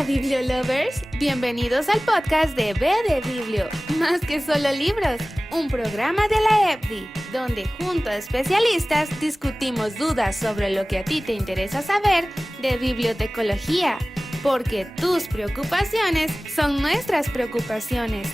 Hola Bibliolovers, bienvenidos al podcast de B de Biblio, más que solo libros, un programa de la EBDI, donde junto a especialistas discutimos dudas sobre lo que a ti te interesa saber de bibliotecología, porque tus preocupaciones son nuestras preocupaciones.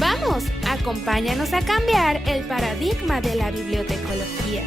Vamos, acompáñanos a cambiar el paradigma de la bibliotecología.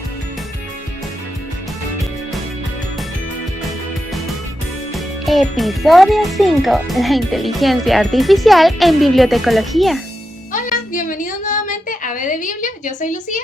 Episodio 5. La inteligencia artificial en bibliotecología. Hola, bienvenidos nuevamente a B de Biblio. Yo soy Lucía.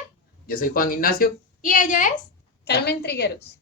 Yo soy Juan Ignacio. Y ella es Carmen Trigueros.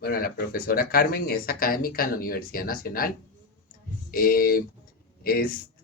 Bueno, la profesora Carmen es académica en la Universidad Nacional.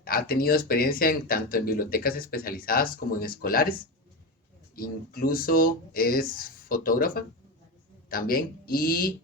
Ha tenido experiencia tanto en bibliotecas especializadas como en escolares. Incluso es fotógrafa también y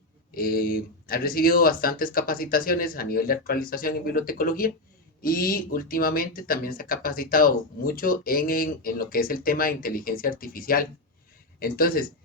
ha recibido bastantes capacitaciones a nivel de actualización en bibliotecología y últimamente también se ha capacitado mucho en lo que es el tema de inteligencia artificial. Entonces,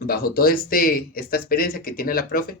bajo toda esta experiencia que tiene la profe,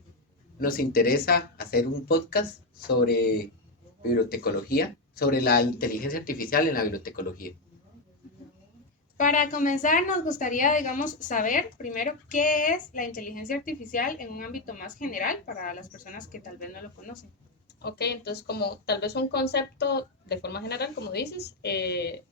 nos interesa hacer un podcast sobre bibliotecología, sobre la inteligencia artificial en la bibliotecología. Para comenzar, nos gustaría, saber primero qué es la inteligencia artificial en un ámbito más general para las personas que tal vez no lo conocen. Ok, entonces como tal vez un concepto de forma general, como dices,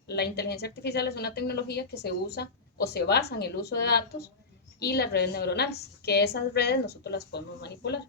la inteligencia artificial es una tecnología que se usa o se basa en el uso de datos y las redes neuronales, que esas redes nosotros las podemos manipular.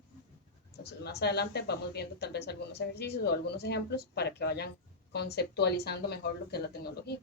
Entonces más adelante vamos viendo tal vez algunos ejercicios o algunos ejemplos para que vayan conceptualizando mejor lo que es la tecnología.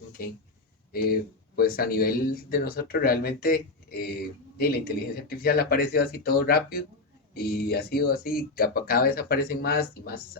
Ok, pues a nivel de nosotros realmente la inteligencia artificial ha aparecido así todo rápido y ha sido así, cada vez aparecen más y más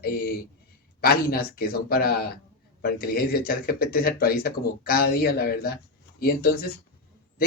páginas que son para inteligencia. ChatGPT se actualiza como cada día, la verdad. Y entonces,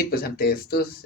pues ante estos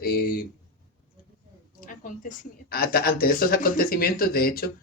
acontecimientos, de hecho,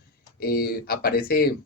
aparece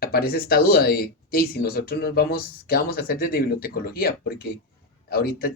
esta duda de si nosotros nos vamos, ¿qué vamos a hacer desde bibliotecología? Porque ahorita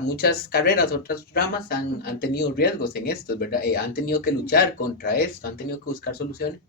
muchas carreras, otras ramas han tenido riesgos en esto, ¿verdad? Han tenido que luchar contra esto, han tenido que buscar soluciones.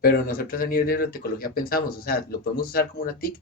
Pero nosotros a nivel de bibliotecología pensamos, o sea, lo podemos usar como una TIC,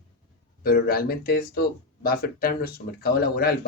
pero realmente esto va a afectar nuestro mercado laboral,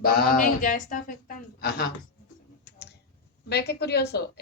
También ya está afectando. Ajá. Ve qué curioso,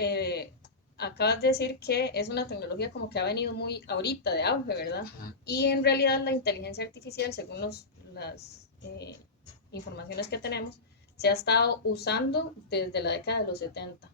acabas de decir que es una tecnología como que ha venido muy ahorita de auge, ¿verdad? Ajá. Y en realidad la inteligencia artificial, según las informaciones que tenemos, se ha estado usando desde la década de los 70.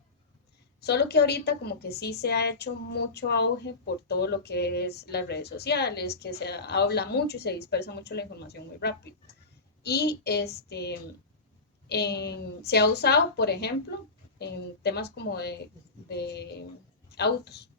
Solo que ahorita como que sí se ha hecho mucho auge por todo lo que es las redes sociales, que se habla mucho y se dispersa mucho la información muy rápido. Y se ha usado, por ejemplo, en temas como de autos,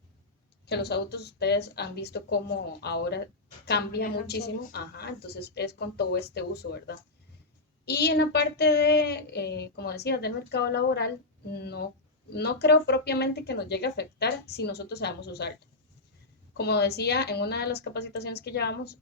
que los autos ustedes han visto cómo ahora cambia muchísimo, ajá, entonces es con todo este uso, ¿verdad? Y en la parte de, como decías, del mercado laboral, no creo propiamente que nos llegue a afectar si nosotros sabemos usarlo. Como decía en una de las capacitaciones que llevamos,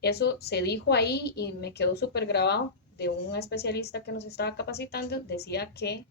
eso se dijo ahí y me quedó súper grabado de un especialista que nos estaba capacitando, decía que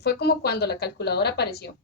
fue como cuando la calculadora apareció.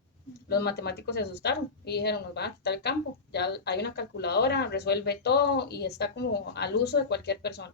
Los matemáticos se asustaron y dijeron, nos van a quitar el campo, ya hay una calculadora, resuelve todo y está como al uso de cualquier persona.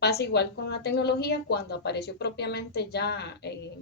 Pasa igual con la tecnología, cuando apareció propiamente ya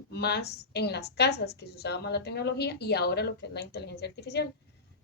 más en las casas que se usaba más la tecnología y ahora lo que es la inteligencia artificial.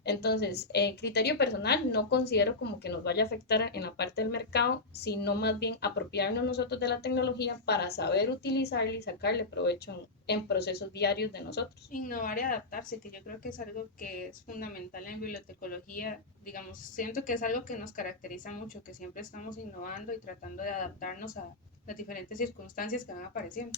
Entonces, criterio personal, no considero como que nos vaya a afectar en la parte del mercado, sino más bien apropiarnos nosotros de la tecnología para saber utilizarla y sacarle provecho en procesos diarios de nosotros. Innovar y adaptarse, que yo creo que es algo que es fundamental en bibliotecología. Siento que es algo que nos caracteriza mucho, que siempre estamos innovando y tratando de adaptarnos a las diferentes circunstancias que van apareciendo.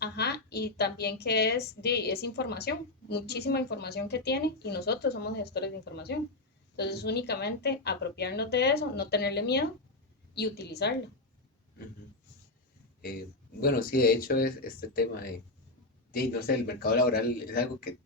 Ajá, y también que es información, muchísima información que tiene y nosotros somos gestores de información. Entonces únicamente apropiarnos de eso, no tenerle miedo y utilizarlo. Bueno, sí, de hecho es este tema no sé, el mercado laboral es algo que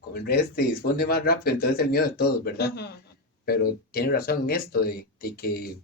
como en redes se difunde más rápido, entonces el miedo de todos, ¿verdad? Uh-huh. Pero tiene razón en esto de que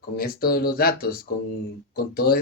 con esto de los datos, con todo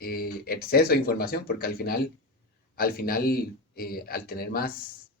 exceso de información, porque al final al tener más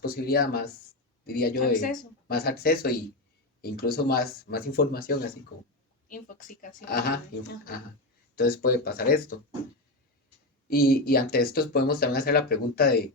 posibilidad, más, diría yo, Acceso, más acceso y incluso más información, así como, infoxicación ajá, también. ajá. Entonces puede pasar esto. Y ante esto podemos también hacer la pregunta de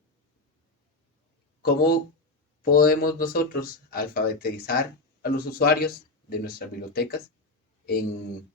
cómo podemos nosotros alfabetizar a los usuarios de nuestras bibliotecas en,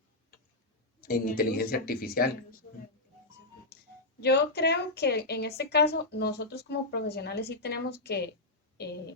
en En el inteligencia uso, artificial. en el uso de la inteligencia artificial. Yo creo que en este caso nosotros como profesionales sí tenemos que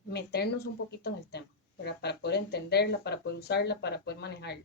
meternos un poquito en el tema, ¿verdad? Para poder entenderla, para poder usarla, para poder manejarla.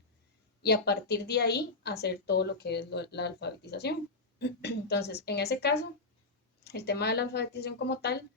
Y a partir de ahí hacer todo lo que es la alfabetización. Entonces, en ese caso, el tema de la alfabetización como tal,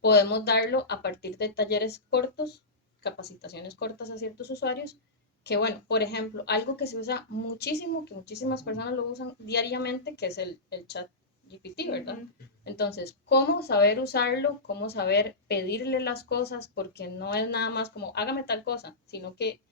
podemos darlo a partir de talleres cortos, capacitaciones cortas a ciertos usuarios, que bueno, por ejemplo, algo que se usa muchísimo, que muchísimas personas lo usan diariamente, que es el chat GPT, ¿verdad? Entonces, ¿cómo saber usarlo? ¿Cómo saber pedirle las cosas? Porque no es nada más como hágame tal cosa, sino que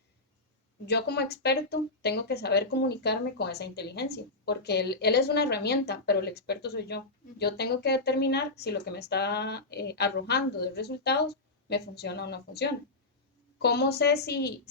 yo como experto tengo que saber comunicarme con esa inteligencia, porque él es una herramienta, pero el experto soy yo. Yo tengo que determinar si lo que me está arrojando de resultados me funciona o no funciona. ¿Cómo sé si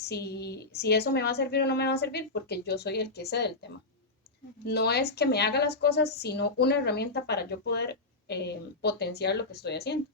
eso me va a servir o no me va a servir? Porque yo soy el que sé del tema. No es que me haga las cosas, sino una herramienta para yo poder potenciar lo que estoy haciendo.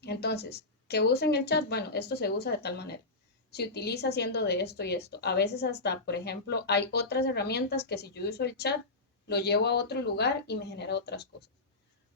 Entonces, que usen el chat, bueno, esto se usa de tal manera. Se utiliza haciendo de esto y esto. A veces hasta, por ejemplo, hay otras herramientas que si yo uso el chat, lo llevo a otro lugar y me genera otras cosas.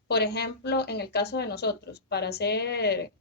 Por ejemplo, en el caso de nosotros, para hacer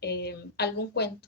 algún cuento,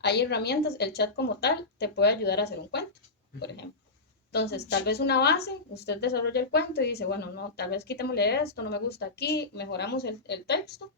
hay herramientas, el chat como tal te puede ayudar a hacer un cuento, por ejemplo. Entonces, tal vez una base, usted desarrolla el cuento y dice, bueno, no, tal vez quitémosle esto, no me gusta aquí, mejoramos el texto.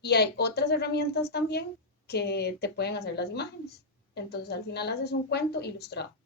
Y hay otras herramientas también que te pueden hacer las imágenes. Entonces al final haces un cuento ilustrado.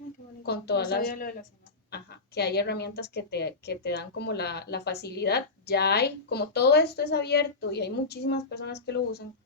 Ay, qué bonito. Con todas No sabía las... lo de las imágenes. Ajá, que hay herramientas que te dan como la facilidad. Ya hay, como todo esto es abierto y hay muchísimas personas que lo usan,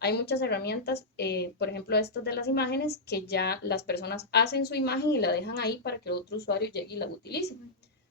hay muchas herramientas, por ejemplo, estas de las imágenes, que ya las personas hacen su imagen y la dejan ahí para que otro usuario llegue y la utilice.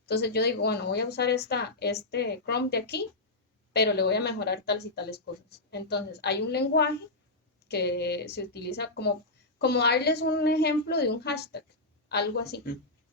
Entonces yo digo, bueno, voy a usar este Chrome de aquí, pero le voy a mejorar tales y tales cosas. Entonces, hay un lenguaje que se utiliza como darles un ejemplo de un hashtag, algo así.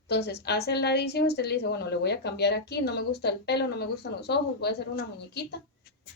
Entonces, hace la edición, usted le dice, bueno, le voy a cambiar aquí, no me gusta el pelo, no me gustan los ojos, voy a hacer una muñequita,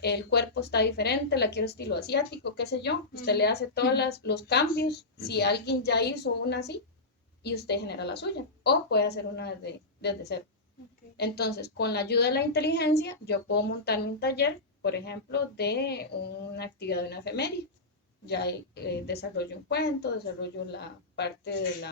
el cuerpo está diferente, la quiero estilo asiático, qué sé yo. Usted le hace todos los cambios, si alguien ya hizo una así, y usted genera la suya, o puede hacer una desde cero. Okay. Entonces, con la ayuda de la inteligencia, yo puedo montar un taller, por ejemplo, de una actividad de una efeméride. Ya desarrollo un cuento, desarrollo la parte de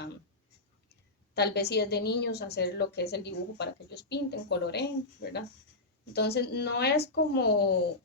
tal vez si es de niños, hacer lo que es el dibujo para que ellos pinten, coloreen, ¿verdad? Entonces, no es como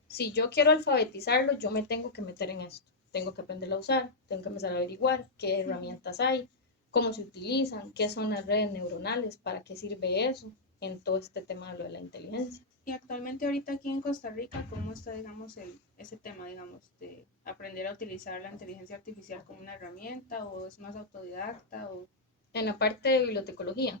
si yo quiero alfabetizarlo, yo me tengo que meter en esto. Tengo que aprenderlo a usar, tengo que empezar a averiguar qué herramientas hay, cómo se utilizan, qué son las redes neuronales, para qué sirve eso en todo este tema de lo de la inteligencia. Y actualmente ahorita aquí en Costa Rica, ¿cómo está, digamos, ese tema, digamos, de aprender a utilizar la inteligencia artificial como una herramienta o es más autodidacta? O... En la parte de bibliotecología,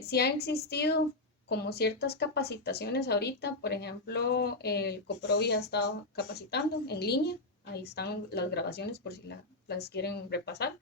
sí han existido como ciertas capacitaciones ahorita, por ejemplo, el COPROVI ha estado capacitando en línea, ahí están las grabaciones por si las quieren repasar,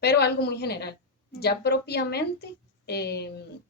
pero algo muy general. Ya propiamente,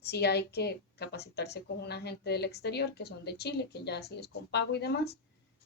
sí hay que capacitarse con una gente del exterior, que son de Chile, que ya sí es con pago y demás,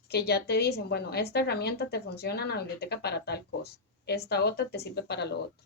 que ya te dicen, bueno, esta herramienta te funciona en la biblioteca para tal cosa, esta otra te sirve para lo otro.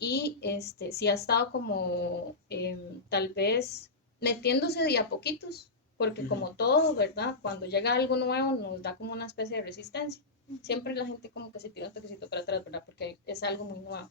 Y sí ha estado como tal vez metiéndose de a poquitos, porque como todo, ¿verdad? Cuando llega algo nuevo nos da como una especie de resistencia. Siempre la gente como que se tira un toquecito para atrás, ¿verdad? Porque es algo muy nuevo.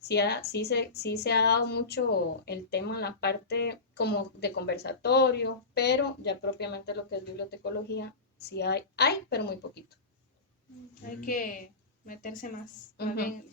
Sí se ha dado mucho el tema en la parte como de conversatorio, pero ya propiamente lo que es bibliotecología, sí hay, pero muy poquito. Hay que meterse más. Más bien,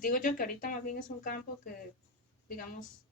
digo yo que ahorita más bien es un campo que, digamos,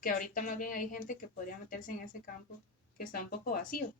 que ahorita más bien hay gente que podría meterse en ese campo que está un poco vacío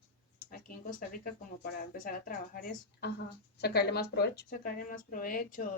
aquí en Costa Rica como para empezar a trabajar eso. Ajá, sacarle más provecho. Sacarle más provecho,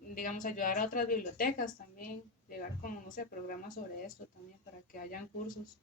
digamos, ayudar a otras bibliotecas también, llegar con, no sé, programas sobre esto también para que hayan cursos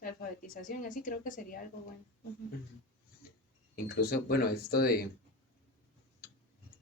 de alfabetización, así creo que sería algo bueno. Incluso, bueno, esto de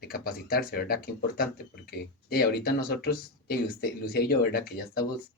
capacitarse, ¿verdad? Qué importante, porque ahorita nosotros, usted, Lucía y yo, ¿verdad? Que ya estamos,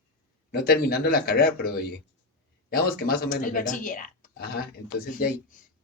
no terminando la carrera, pero digamos que más o menos, El ¿verdad? bachillerato. Ajá, entonces ya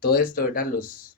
todo esto, ¿verdad? Los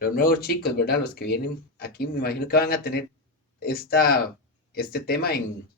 nuevos chicos, ¿verdad? Los que vienen aquí, me imagino que van a tener este tema en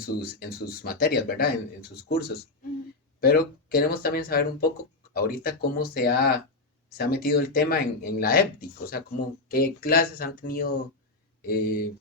sus materias, ¿verdad? En sus cursos. Pero queremos también saber un poco ahorita cómo se ha metido el tema en la EPTIC, o sea, qué clases han tenido eh,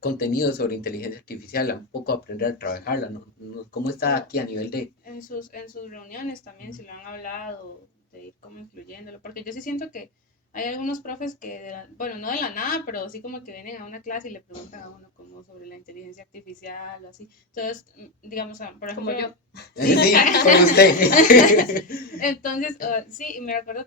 contenido sobre inteligencia artificial, un poco aprender a trabajarla, ¿no? ¿Cómo está aquí a nivel de... En sus reuniones también, si lo han hablado, de ir como incluyéndolo, porque yo sí siento que hay algunos profes que, bueno, no de la nada, pero sí como que vienen a una clase y le preguntan a uno como sobre la inteligencia artificial o así. Entonces, digamos, por ejemplo... Como yo. Sí, como usted. Entonces, sí, me recuerdo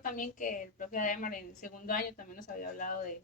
también que el profe Ademar en segundo año también nos había hablado de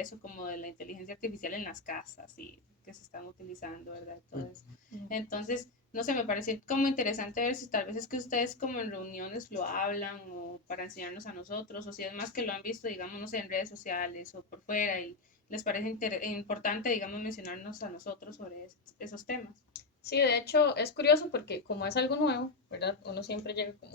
eso, como de la inteligencia artificial en las casas y que se están utilizando, ¿verdad? Todo eso. Entonces, no sé, me pareció como interesante ver si tal vez es que ustedes como en reuniones lo hablan o para enseñarnos a nosotros, o si es más que lo han visto, digamos, no sé, en redes sociales o por fuera y les parece importante, digamos, mencionarnos a nosotros sobre esos temas. Sí, de hecho es curioso porque como es algo nuevo, ¿verdad? Uno siempre llega como,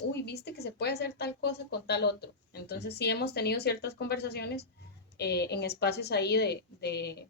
uy, viste que se puede hacer tal cosa con tal otro. Entonces sí hemos tenido ciertas conversaciones en espacios ahí de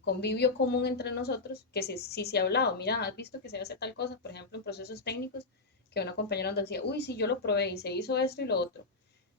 convivio común entre nosotros, que sí se ha hablado, mira, has visto que se hace tal cosa, por ejemplo, en procesos técnicos, que una compañera nos decía, uy, sí, yo lo probé y se hizo esto y lo otro.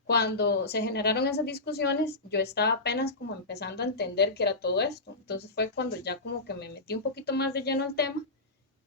Cuando se generaron esas discusiones, yo estaba apenas como empezando a entender qué era todo esto. Entonces fue cuando ya como que me metí un poquito más de lleno al tema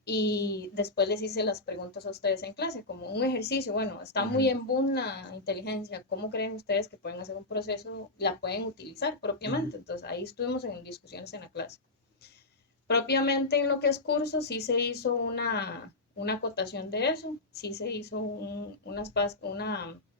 y después les hice las preguntas a ustedes en clase, como un ejercicio, bueno, está muy en boom la inteligencia, ¿cómo creen ustedes que pueden hacer un proceso, la pueden utilizar propiamente? Entonces ahí estuvimos en discusiones en la clase. Propiamente en lo que es curso, sí se hizo una acotación de eso, sí se hizo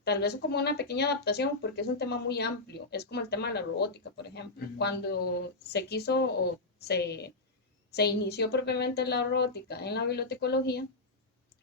tal vez como una pequeña adaptación, porque es un tema muy amplio, es como el tema de la robótica, por ejemplo. Cuando se quiso o se inició propiamente la robótica en la bibliotecología,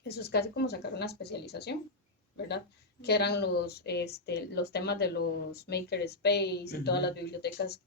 eso es casi como sacar una especialización, ¿verdad? Que eran los temas de los makerspace y todas las bibliotecas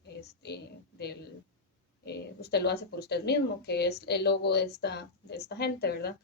usted lo hace por usted mismo, que es el logo de esta gente, ¿verdad?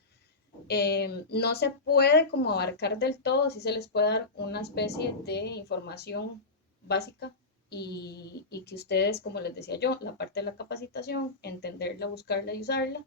No se puede como abarcar del todo, sí se les puede dar una especie de información básica y que ustedes, como les decía yo, la parte de la capacitación, entenderla, buscarla y usarla,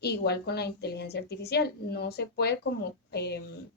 igual con la inteligencia artificial, no se puede como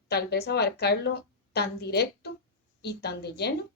tal vez abarcarlo tan directo y tan de lleno,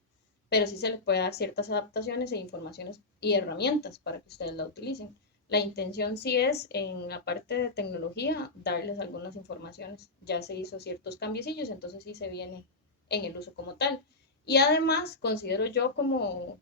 pero sí se le puede dar ciertas adaptaciones e informaciones y herramientas para que ustedes la utilicen. La intención sí es en la parte de tecnología darles algunas informaciones. Ya se hizo ciertos cambiecillos, entonces sí se viene en el uso como tal. Y además considero yo como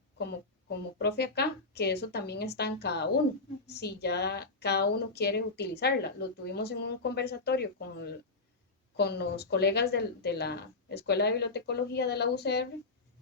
profe acá que eso también está en cada uno. Si ya cada uno quiere utilizarla. Lo tuvimos en un conversatorio con los colegas de la Escuela de Bibliotecología de la UCR,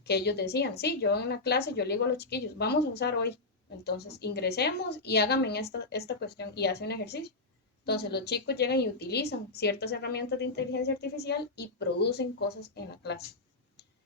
que ellos decían, sí, yo en la clase yo le digo a los chiquillos, vamos a usar hoy, entonces ingresemos y háganme esta cuestión y hace un ejercicio. Entonces los chicos llegan y utilizan ciertas herramientas de inteligencia artificial y producen cosas en la clase.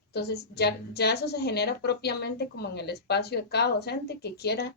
Entonces ya eso se genera propiamente como en el espacio de cada docente que quiera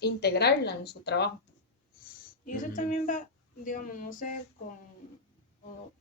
integrarla en su trabajo. Y eso también va, digamos, no sé,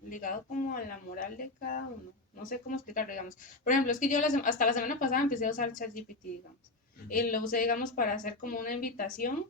ligado como a la moral de cada uno. No sé cómo explicarlo, digamos. Por ejemplo, es que yo hasta la semana pasada empecé a usar ChatGPT, digamos. Y lo usé, digamos, para hacer como una invitación,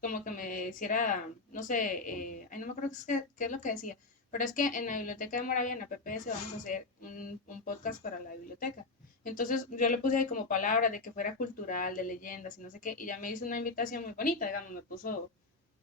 como que me hiciera, no sé, no me acuerdo qué es lo que decía. Pero es que en la biblioteca de Moravia, en la PPS, vamos a hacer un podcast para la biblioteca. Entonces yo le puse ahí como palabras de que fuera cultural, de leyendas y no sé qué, y ya me hizo una invitación muy bonita, digamos, me puso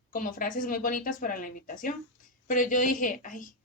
como frases muy bonitas para la invitación. Pero yo dije, ay,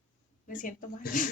me siento mal. Es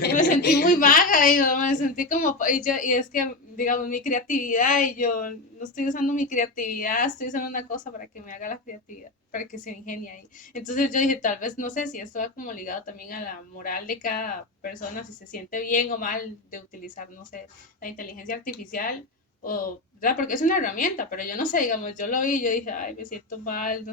que me sentí muy vaga, digo, me sentí como, y es que, digamos, mi creatividad, y yo no estoy usando mi creatividad, estoy usando una cosa para que me haga la creatividad, para que se ingenie ahí. Entonces yo dije, tal vez, no sé si esto va como ligado también a la moral de cada persona, si se siente bien o mal de utilizar, no sé, la inteligencia artificial, o, ¿verdad? Porque es una herramienta, pero yo no sé, digamos, yo lo vi y yo dije, ay, me siento mal, no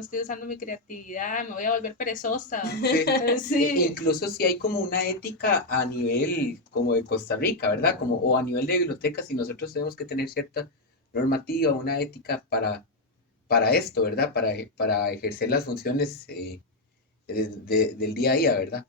estoy usando mi creatividad, me voy a volver perezosa. Sí. Sí. Incluso si hay como una ética a nivel como de Costa Rica, ¿verdad? Como, o a nivel de bibliotecas, y nosotros tenemos que tener cierta normativa, una ética para esto, ¿verdad? Para ejercer las funciones del día a día, ¿verdad?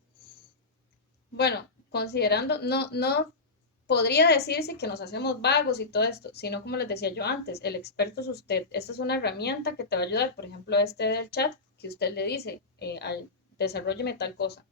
Bueno, considerando, no podría decirse que nos hacemos vagos y todo esto, sino como les decía yo antes, el experto es usted. Esta es una herramienta que te va a ayudar, por ejemplo, este del chat, que usted le dice, desarrolleme tal cosa.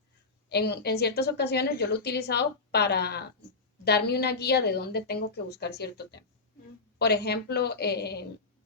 En ciertas ocasiones yo lo he utilizado para darme una guía de dónde tengo que buscar cierto tema. Por ejemplo,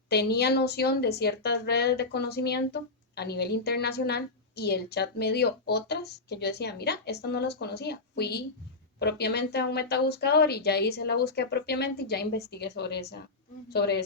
tenía noción de ciertas redes de conocimiento a nivel internacional y el chat me dio otras que yo decía, mira, estas no las conocía. Fui propiamente a un metabuscador y ya hice la búsqueda propiamente y ya investigué sobre esa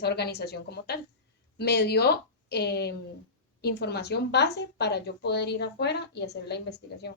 organización como tal. Me dio información base para yo poder ir afuera y hacer la investigación.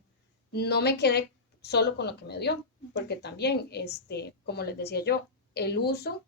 No me quedé solo con lo que me dio, porque también, como les decía yo, el uso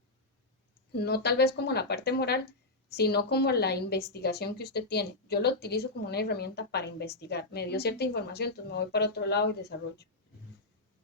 no tal vez como la parte moral, sino como la investigación que usted tiene. Yo lo utilizo como una herramienta para investigar. Me dio cierta información, entonces me voy para otro lado y desarrollo.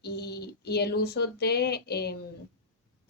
Y el uso de,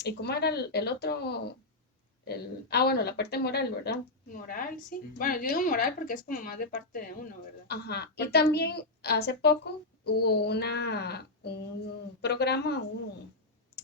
¿y cómo era el otro? Bueno, la parte moral, ¿verdad? Moral, sí. Bueno, yo digo moral porque es como más de parte de uno, ¿verdad? Ajá. Y Porque también hace poco hubo un programa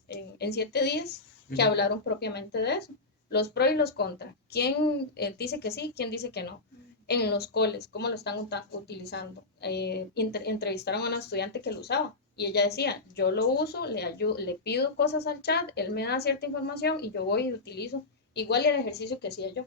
en 7 días que hablaron propiamente de eso, los pros y los contras, quién dice que sí, quién dice que no, en los coles, cómo lo están utilizando. Entrevistaron a una estudiante que lo usaba y ella decía, yo lo uso, le pido cosas al chat, él me da cierta información y yo voy y utilizo, igual el ejercicio que hacía yo.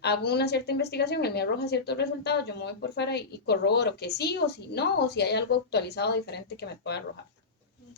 Hago una cierta investigación, él me arroja ciertos resultados, yo me voy por fuera y corroboro que sí o si no, o si hay algo actualizado diferente que me pueda arrojar.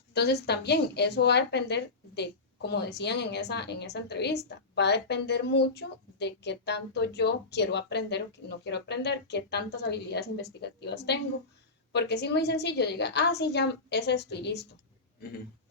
Entonces también eso va a depender de, como decían en esa entrevista, va a depender mucho de qué tanto yo quiero aprender o que no quiero aprender, qué tantas habilidades investigativas tengo, porque es muy sencillo, diga, sí, ya es esto y listo,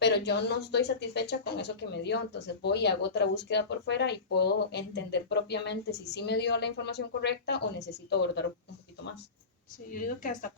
pero yo no estoy satisfecha con eso que me dio, entonces voy y hago otra búsqueda por fuera y puedo entender propiamente si sí me dio la información correcta o necesito abordar un poquito más. sí, yo digo que hasta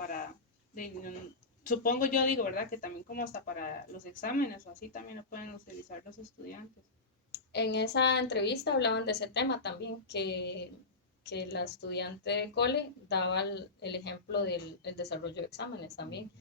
supongo yo digo, ¿verdad? Que también como hasta para los exámenes o así también lo pueden utilizar los estudiantes. En esa entrevista hablaban de ese tema también, que la estudiante de cole daba el ejemplo del desarrollo de exámenes también.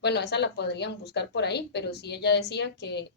Bueno, esa la podrían buscar por ahí, pero sí ella decía que,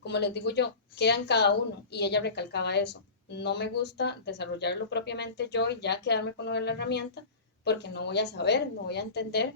como les digo yo, queda en cada uno y ella recalcaba eso. No me gusta desarrollarlo propiamente yo y ya quedarme con la herramienta porque no voy a saber, no voy a entender,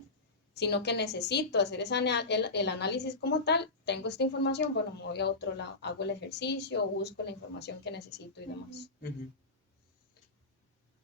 sino que necesito hacer el análisis como tal, tengo esta información, bueno, me voy a otro lado, hago el ejercicio, busco la información que necesito y demás.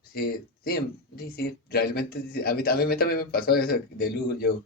Sí, sí, sí, sí, realmente sí. A mí también me pasó eso de luz, yo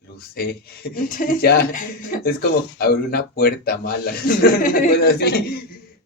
lo sé, ya, es como abrir una puerta mala, una cosa así,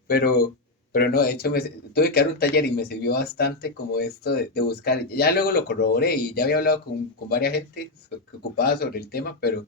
pero, pero no, de hecho tuve que dar un taller y me sirvió bastante como esto de buscar, ya luego lo corroboré y ya había hablado con varias gente que ocupaba sobre el tema, pero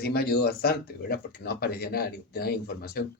sí me ayudó bastante, ¿verdad? Porque no aparecía nada de información.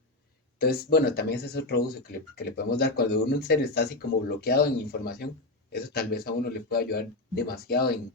Entonces, bueno, también ese es otro uso que le podemos dar cuando uno en serio está así como bloqueado en información. Eso tal vez a uno le puede ayudar demasiado en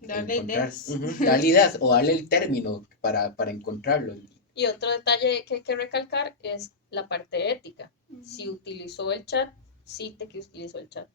Darle encontrar, ideas. darle ideas o darle el término para encontrarlo. Y otro detalle que hay que recalcar es la parte ética. Si utilizó el chat, cite que utilizó el chat.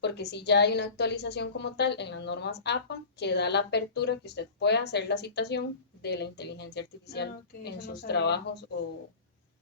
Porque si ya hay una actualización como tal en las normas APA que da la apertura que usted pueda hacer la citación de la inteligencia artificial Okay, en eso no sus sabía. trabajos o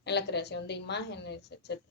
en la creación de imágenes, etc.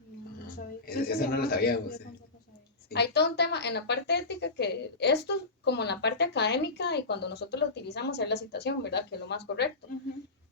No sabía. Sí, Eso no lo sabíamos. Sí. Hay todo un tema en la parte ética que esto, como en la parte académica y cuando nosotros lo utilizamos, es la citación, ¿verdad? Que es lo más correcto.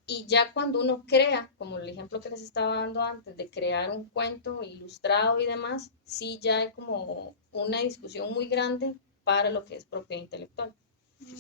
Y ya cuando uno crea, como el ejemplo que les estaba dando antes, de crear un cuento ilustrado y demás, sí ya hay como una discusión muy grande para lo que es propiedad intelectual.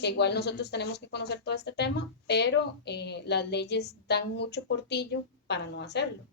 Que igual nosotros tenemos que conocer todo este tema, pero las leyes dan mucho portillo para no hacerlo.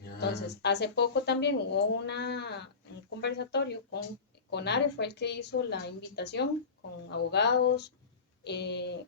Entonces, hace poco también hubo un conversatorio con Are, fue el que hizo la invitación con abogados.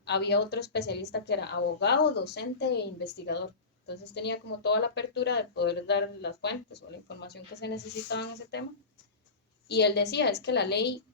Había otro especialista que era abogado, docente e investigador. Entonces tenía como toda la apertura de poder dar las fuentes o la información que se necesitaba en ese tema. Y él decía, es que la ley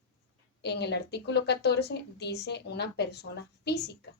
en el artículo 14 dice una persona física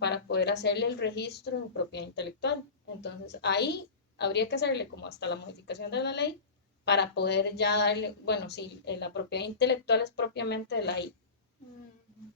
para poder hacerle el registro en propiedad intelectual. Entonces ahí habría que hacerle como hasta la modificación de la ley para poder ya darle, bueno, sí, la propiedad intelectual es propiamente de la ley.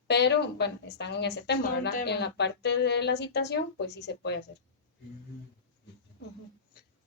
Pero bueno, están en ese tema, ¿verdad? En la parte de la citación, pues sí se puede hacer.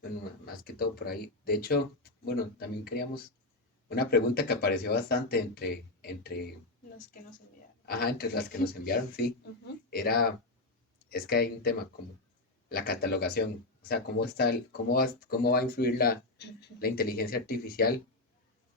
Bueno, más que todo por ahí. De hecho, bueno, también queríamos una pregunta que apareció bastante entre Los que nos enviaron. ajá, entre las que nos enviaron, sí. Es que hay un tema como la catalogación, o sea, cómo va a influir la inteligencia artificial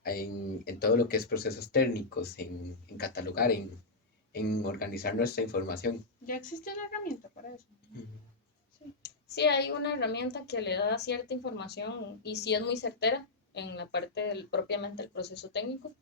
en todo lo que es procesos técnicos, en catalogar, en organizar nuestra información. Ya existe una herramienta para eso. Sí. Sí, hay una herramienta que le da cierta información y sí es muy certera en la parte propiamente del proceso técnico.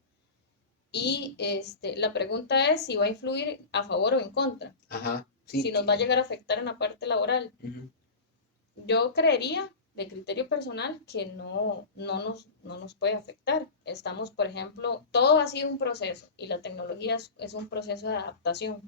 Y la pregunta es si va a influir a favor o en contra. Ajá, sí. Si nos va a llegar a afectar en la parte laboral. Yo creería, de criterio personal, que no nos puede afectar. Estamos, por ejemplo, todo ha sido un proceso y la tecnología es un proceso de adaptación,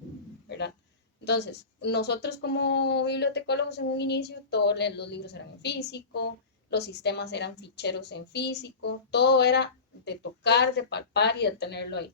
¿verdad? Entonces, nosotros como bibliotecólogos en un inicio, todos los libros eran en físico, los sistemas eran ficheros en físico, todo era de tocar, de palpar y de tenerlo ahí.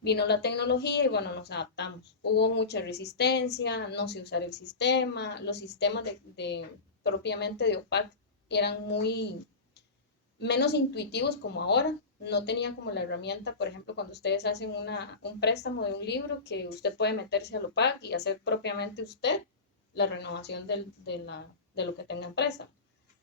Vino la tecnología y bueno, nos adaptamos. Hubo mucha resistencia, no sé usar el sistema, los sistemas propiamente de OPAC eran muy menos intuitivos como ahora, no tenían como la herramienta, por ejemplo, cuando ustedes hacen un préstamo de un libro, que usted puede meterse al OPAC y hacer propiamente usted la renovación de lo que tenga en préstamo.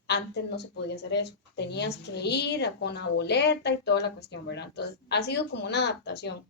Antes no se podía hacer eso, tenías que ir con la boleta y toda la cuestión, ¿verdad? Entonces, ha sido como una adaptación.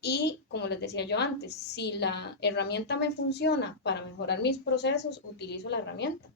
Y como les decía yo antes, si la herramienta me funciona para mejorar mis procesos, utilizo la herramienta.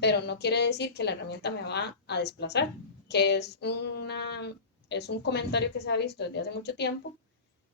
Pero no quiere decir que la herramienta me va a desplazar, que es un comentario que se ha visto desde hace mucho tiempo,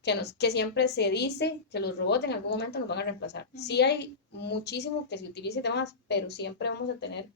que siempre se dice que los robots en algún momento nos van a reemplazar. Sí hay muchísimo que se utilice y demás, pero siempre vamos a tener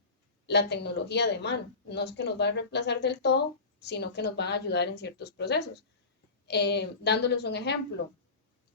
la tecnología de mano. No es que nos va a reemplazar del todo, sino que nos va a ayudar en ciertos procesos. Dándoles un ejemplo,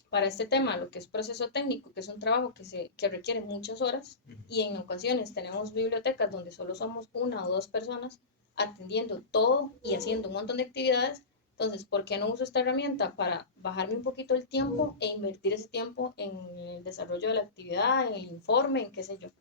para este tema, lo que es proceso técnico, que es un trabajo que requiere muchas horas, y en ocasiones tenemos bibliotecas donde solo somos una o dos personas atendiendo todo y haciendo un montón de actividades. Entonces, ¿por qué no uso esta herramienta para bajarme un poquito el tiempo e invertir ese tiempo en el desarrollo de la actividad, en el informe, en qué sé yo?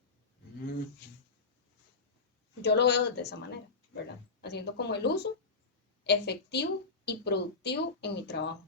Yo lo veo de esa manera, ¿verdad? Haciendo como el uso efectivo y productivo en mi trabajo.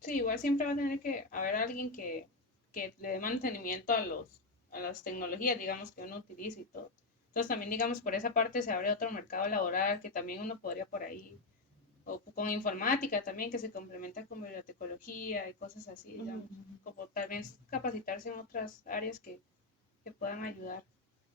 Sí, igual siempre va a tener que haber alguien que le dé mantenimiento a las tecnologías, digamos, que uno utiliza y todo. Entonces también, digamos, por esa parte se abre otro mercado laboral que también uno podría por ahí, o con informática también, que se complementa con bibliotecología y cosas así, digamos, como tal vez capacitarse en otras áreas que puedan ayudar.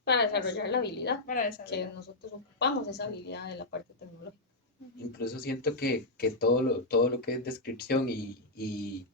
Para desarrollar la habilidad, para desarrollar. que nosotros ocupamos esa habilidad de la parte tecnológica. Incluso siento que todo lo que es descripción y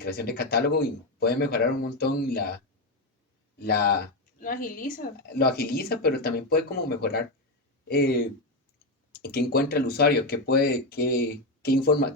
creación de catálogo puede mejorar un montón Lo agiliza. Lo agiliza, pero también puede como mejorar que encuentra el usuario, que informa,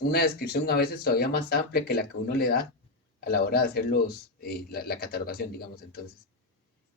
una descripción a veces todavía más amplia que la que uno le da a la hora de hacer la catalogación, digamos. Entonces,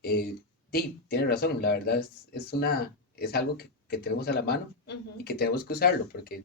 sí, tiene razón, la verdad es algo que tenemos a la mano y que tenemos que usarlo, porque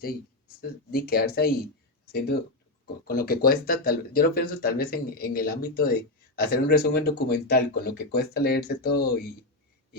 quedarse ahí haciendo con lo que cuesta, yo lo pienso tal vez en el ámbito de hacer un resumen documental, con lo que cuesta leerse todo y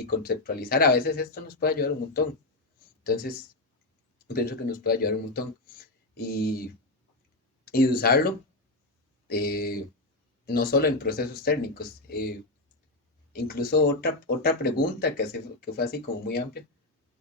conceptualizar, a veces esto nos puede ayudar un montón. Entonces, pienso que nos puede ayudar un montón. Y de usarlo, no solo en procesos técnicos, incluso otra pregunta que fue así como muy amplia,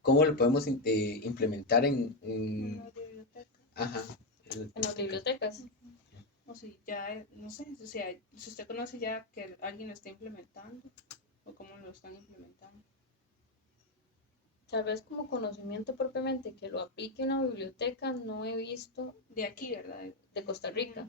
¿cómo lo podemos implementar en la biblioteca? Ajá, en las bibliotecas? O si ya, no sé, o sea, si usted conoce ya que alguien lo está implementando, o cómo lo están implementando. Tal vez como conocimiento propiamente, que lo aplique en una biblioteca, no he visto. De aquí, ¿verdad? De Costa Rica.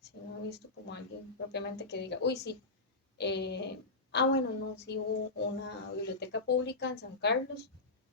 Sí, no he visto como alguien propiamente que diga, uy, sí, bueno, no, sí hubo una biblioteca pública en San Carlos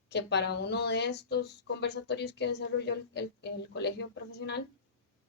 que para uno de estos conversatorios que desarrolló el colegio profesional,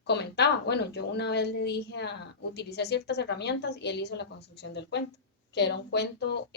comentaba, bueno, yo una vez le dije utilicé ciertas herramientas y él hizo la construcción del cuento, que era un cuento,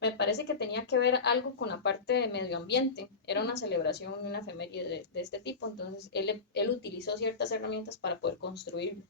me parece que tenía que ver algo con la parte de medio ambiente, era una celebración, una efeméride de este tipo, entonces él utilizó ciertas herramientas para poder construirlo.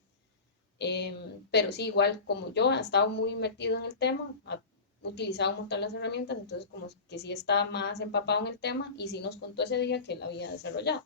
Pero sí, igual como yo ha estado muy metido en el tema, ha utilizado un montón las herramientas, entonces como que sí está más empapado en el tema y sí nos contó ese día que él había desarrollado.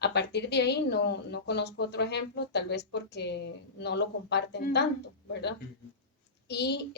A partir de ahí no conozco otro ejemplo, tal vez porque no lo comparten tanto, ¿verdad? Y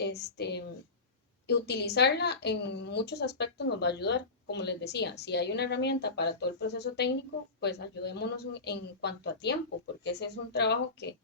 utilizarla en muchos aspectos nos va a ayudar. Como les decía, si hay una herramienta para todo el proceso técnico, pues ayudémonos en cuanto a tiempo, porque ese es un trabajo que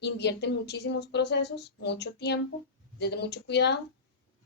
invierte en muchísimos procesos, mucho tiempo, desde mucho cuidado,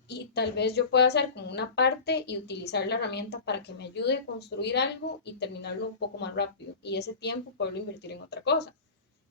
y tal vez yo pueda hacer como una parte y utilizar la herramienta para que me ayude a construir algo y terminarlo un poco más rápido, y ese tiempo poderlo invertir en otra cosa.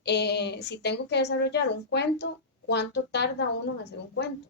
Si tengo que desarrollar un cuento, ¿cuánto tarda uno en hacer un cuento?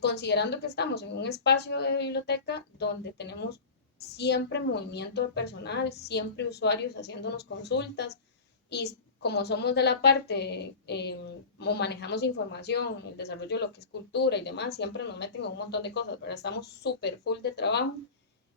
Considerando que estamos en un espacio de biblioteca donde tenemos siempre movimiento de personal, siempre usuarios haciéndonos consultas, y como somos de la parte, como manejamos información, el desarrollo de lo que es cultura y demás, siempre nos meten en un montón de cosas, pero estamos súper full de trabajo,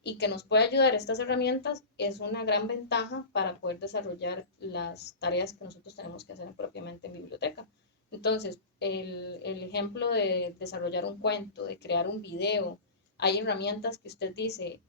y que nos puede ayudar estas herramientas es una gran ventaja para poder desarrollar las tareas que nosotros tenemos que hacer propiamente en biblioteca. Entonces, el ejemplo de desarrollar un cuento, de crear un video, hay herramientas que usted dice,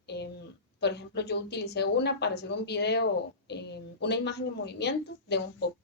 por ejemplo, yo utilicé una para hacer un video, una imagen en movimiento de un pop.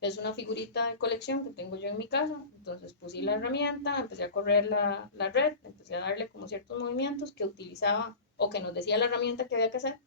Es una figurita de colección que tengo yo en mi casa, entonces puse la herramienta, empecé a correr la red, empecé a darle como ciertos movimientos que utilizaba o que nos decía la herramienta que había que hacer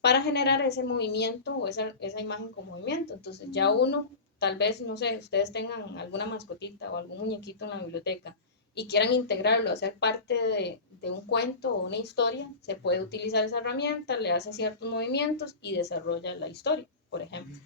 para generar ese movimiento o esa imagen con movimiento. Entonces ya uno, tal vez, no sé, ustedes tengan alguna mascotita o algún muñequito en la biblioteca y quieran integrarlo, hacer parte de un cuento o una historia, se puede utilizar esa herramienta, le hace ciertos movimientos y desarrolla la historia, por ejemplo.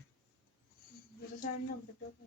¿Eso sabe el nombre, profe?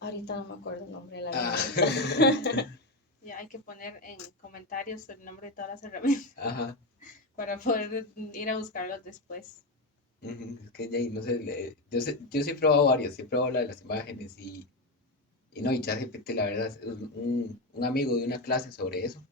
Ahorita no me acuerdo el nombre de la herramienta. Ya hay que poner en comentarios el nombre de todas las herramientas. Ajá. Para poder ir a buscarlos después. Es que ya, no sé, yo sí he probado varias, he probado la de las imágenes y no, y ChatGPT la verdad es un amigo de una clase sobre eso,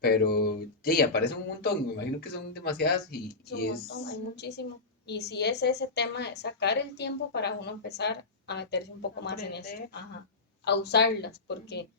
pero ya aparece un montón, me imagino que son demasiadas y es un montón, hay muchísimo. Y si es ese tema de sacar el tiempo para uno empezar a meterse un poco más en esto, a usarlas, porque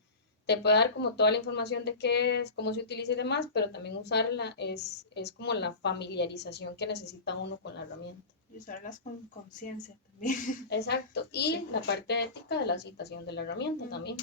te puede dar como toda la información de qué es, cómo se utiliza y demás, pero también usarla es como la familiarización que necesita uno con la herramienta. Y usarlas con conciencia también. Exacto, y la parte ética de la citación de la herramienta también.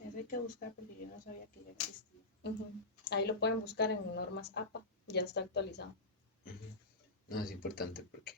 Eso hay que buscar porque yo no sabía que ya existía. Ahí lo pueden buscar en normas APA, ya está actualizado. No, es importante porque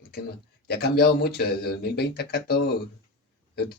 es que no, ya ha cambiado mucho desde 2020 acá todo.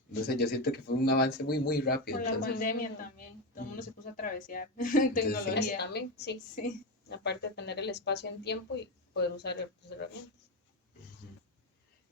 No sé, yo siento que fue un avance muy, muy rápido. Con la pandemia también, todo el mundo se puso a travesear tecnología. Eso también, sí. Aparte de tener el espacio en tiempo y poder usar las herramientas.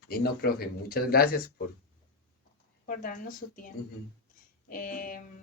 Y no, profe, muchas gracias por darnos su tiempo.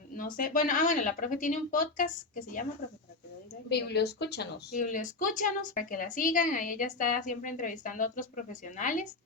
No sé, bueno, la profe tiene un podcast que se llama, profe, para que lo diga. Biblioescúchanos. Biblioescúchanos, para que la sigan, ahí ella está siempre entrevistando a otros profesionales.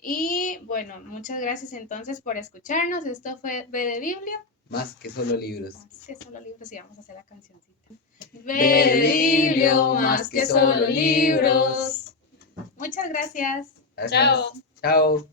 Y bueno, muchas gracias entonces por escucharnos. Esto fue B de Biblio. Más que solo libros. Más que solo libros, y vamos a hacer la cancioncita. B de Biblio, más que solo libros. Muchas gracias. Chao. Chao.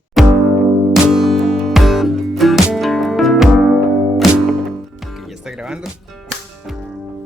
¿Ya está grabando?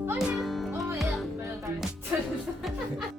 Hola. Oh, ya. Pero tal vez.